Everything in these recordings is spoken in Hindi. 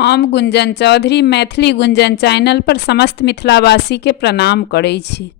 हम गुंजन चौधरी मैथिली गुंजन चैनल पर समस्त मिथिलावासी के प्रणाम करै छी।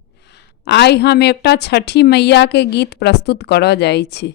आइ हम एकटा छठी मैया के गीत प्रस्तुत करऽ जाइ छी।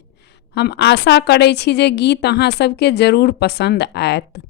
हम आशा करै छी जे गीत अहाँ सबके जरूर पसंद आयत।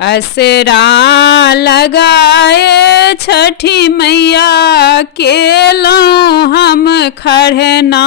असरा लगाए छठी मैया केलौं हम खरना,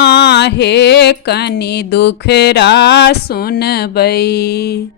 हे कनि दुखरा सुनबै।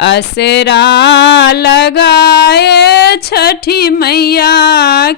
असरा लगाए छठी मैया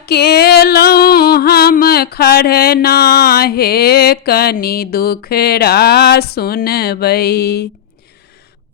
केलौं हम खरना, हे कनि दुखरा सुनबै।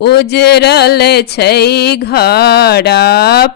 उजरल छै घर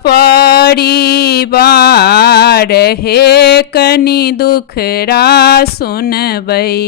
परिवार, हे कनि दुखरा सुनबै।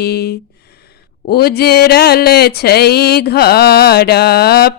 उजरल छै घर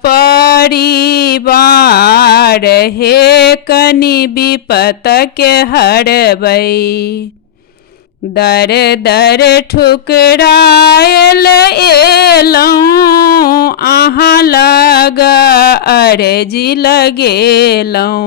परिवार, हे कनि विपत के हरबै। दर दर ठुकरायल एलौं, अहाँ लग अर्जी लगेलौं।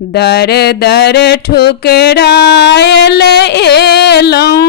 दर दर ठुकरायल एलौं,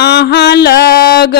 अहाँ लग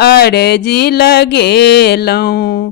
अर्जी लगेलौं।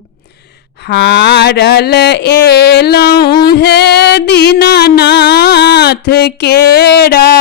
हारल एलौं हे दीनानाथ, केरा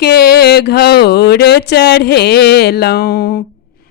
के घौर चढ़ेलौं।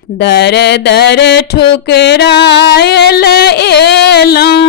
दर दर ठुकरायल एलौं,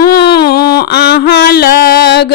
अहाँ लग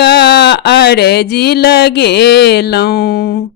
अर्जी लगेलौं।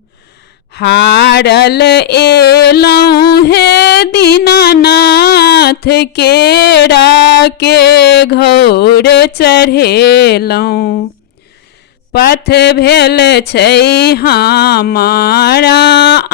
हारल एलौं हे दीनानाथ, केरा के घौर चढ़ेलौं। पथ भेल छै हमारा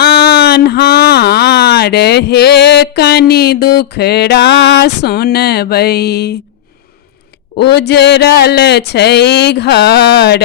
आन्हार, हे कनि दुखरा सुनबै। उजरल छै घर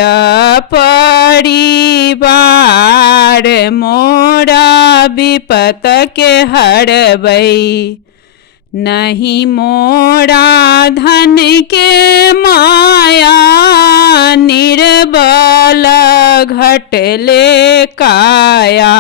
परिवार, मोरा विपत के हरबै। नहीं मोरा धन के माया, निर्बल घटले काया।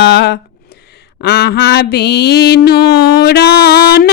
अहाँ बिनु रान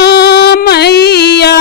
मैया,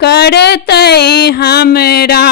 करतै हमरा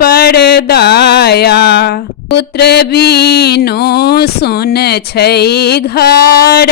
पर दया। पुत्र बिनु सुन छै घर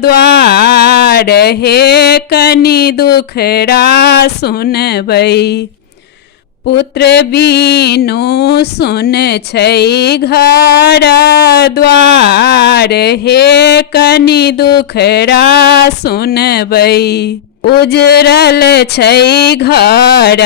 द्वार, हे कनि दुखरा सुनबै। पुत्र बिनु सुन छै घर द्वार, हे कनि दुखरा सुनबै। उजरल छै घर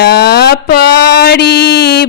परिवार,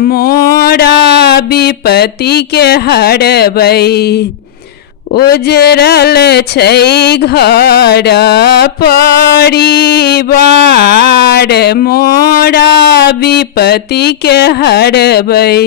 मोरा विपत्ति के हरबै। उजरल छै घर परिवार, मोरा विपत्ति के हरबै।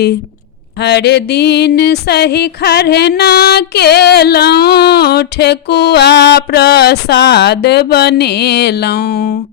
हर दिन सही खरना केलौं, ठेकुआ प्रसाद बनेलौं।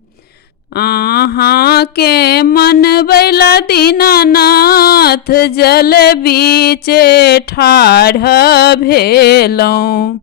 अहाँ के मनबैला दीनानाथ, जल बीचे ठाढ़ भेलौं।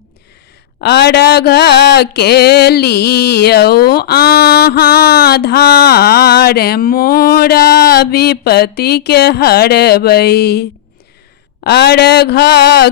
अर्घ के लियौ अहाँ धार, मोरा विपत्ति के हरबै। अर्घ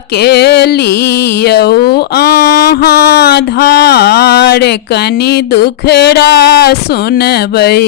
के लियौ अहाँ धार, कनि दुखरा सुनबै।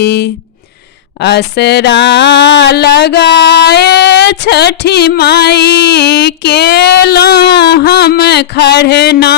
असरा लगाए छठी माई केलौं हम खरना,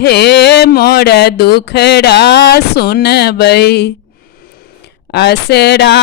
हे मोर दुखरा सुनबै। असरा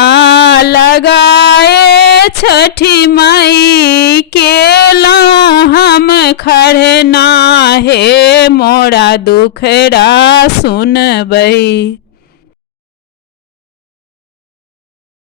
लगाए छठी माई केलौं हम खरना, हे मोरा दुखरा सुनबै।